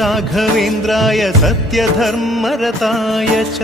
राघवेन्द्राय सत्यधर्मरताय च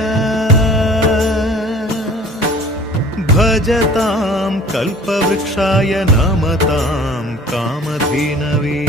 भजतां कल्पवृक्षाय नमतां कामधेनवे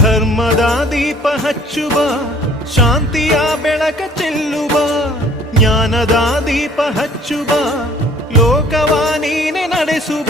ಧರ್ಮದ ದೀಪ ಹಚ್ಚುವ ಶಾಂತಿಯ ಬೆಳಕ ಚೆಲ್ಲುವ ಜ್ಞಾನದ ದೀಪ ಹಚ್ಚುವ ಲೋಕವ ನೀನೆ ನಡೆಸುವ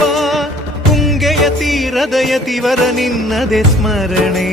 ತುಂಗೆಯ ತೀರದ ಯತಿವರ ನಿನ್ನದೆ ಸ್ಮರಣೆ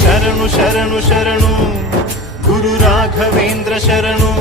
ಶರಣು ಶರಣು ಶರಣು ಗುರು ರಾಘವೇಂದ್ರ ಶರಣು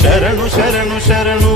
ಶರಣು ಶರಣು ಶರಣು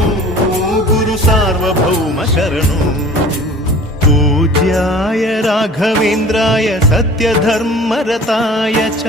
ಗುರು ಸಾರ್ವಭೌಮ ಶರಣು पूज्याय राघवेन्द्राय सत्यधर्मरताय च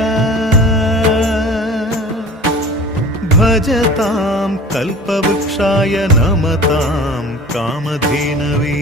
भजतां कल्पवृक्षाय नमतां कामधेनवे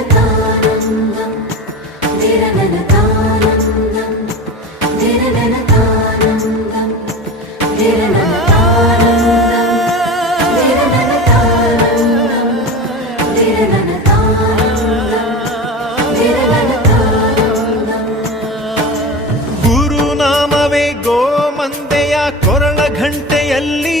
ಗುರುನಾಮವೇ ಗೋಮಂದೆಯ ಕೊರಳ ಘಂಟೆಯಲ್ಲಿ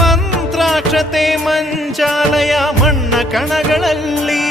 ಮಂತ್ರಾಕ್ಷತೆ ಮಂಚಾಲಯ ಮಣ್ಣ ಕಣಗಳಲ್ಲಿ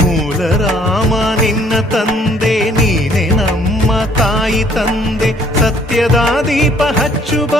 ಮೂಲ ರಾಮ ನಿನ್ನ ತಂದೆ ನೀನೆ ನಮ್ಮ ತಾಯಿ ತಂದೆ ಸತ್ಯದ ದೀಪ ಹಚ್ಚುವ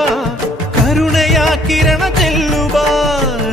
ಕರುಣೆಯ ಕಿರಣ ಚೆಲ್ಲುವ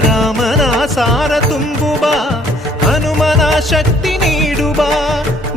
ರಾಮನ ಸಾರ ತುಂಬುವ ಹನುಮನ ಶಕ್ತಿ ನೀಡುವ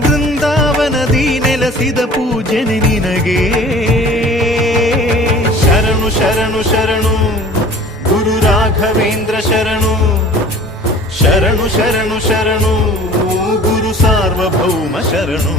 ಬೃಂದಾವನದಿ ನೆಲೆಸಿದ ಪೂಜನೆ ನಿನಗೆ ಶರಣು ಶರಣು ಶರಣು ಗುರು ರಾಘವೇಂದ್ರ ಶರಣು ಶರಣು ಶರಣು ಶರಣು ಗುರು ಸಾರ್ವಭೌಮ ಶರಣು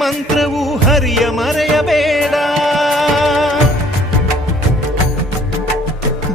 ಮಂತ್ರವು ಹರಿಯ ಮರೆಯಬೇಡ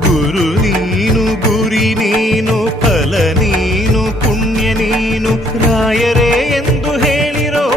ಗುರು ನೀನು ಗುರಿ ನೀನು ಫಲ ನೀನು ಪುಣ್ಯ ನೀನು ರಾಯರೇ ಎಂದು ಹೇಳಿರೋ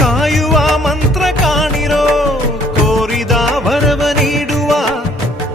ಕಾಯುವ ಮಂತ್ರ ಕಾಣಿರೋ ಕೋರಿದ ವರವ ನೀಡುವ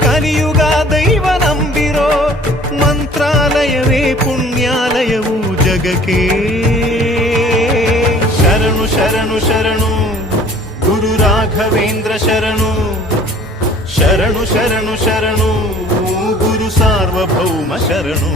ಕಲಿಯುಗ ದೈವ ನಂಬಿರೋ ಮಂತ್ರಾಲಯವೇ ಪುಣ್ಯಾಲಯವು ಜಗಕ್ಕೆ ಶರಣು ಶರಣು ಶರಣು ಗುರು ರಾಘವೇಂದ್ರ ಶರಣು ಶರಣು ಶರಣು ಶರಣು ಗುರು ಸಾರ್ವಭೌಮ ಶರಣು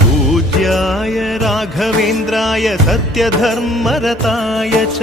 पूज्याय राघवेन्द्राय सत्यधर्मरताय च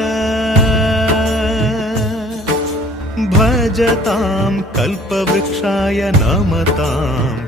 भजतां कल्पवृक्षाय नमतां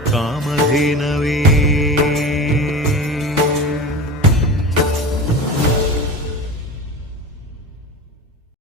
कामधेनवे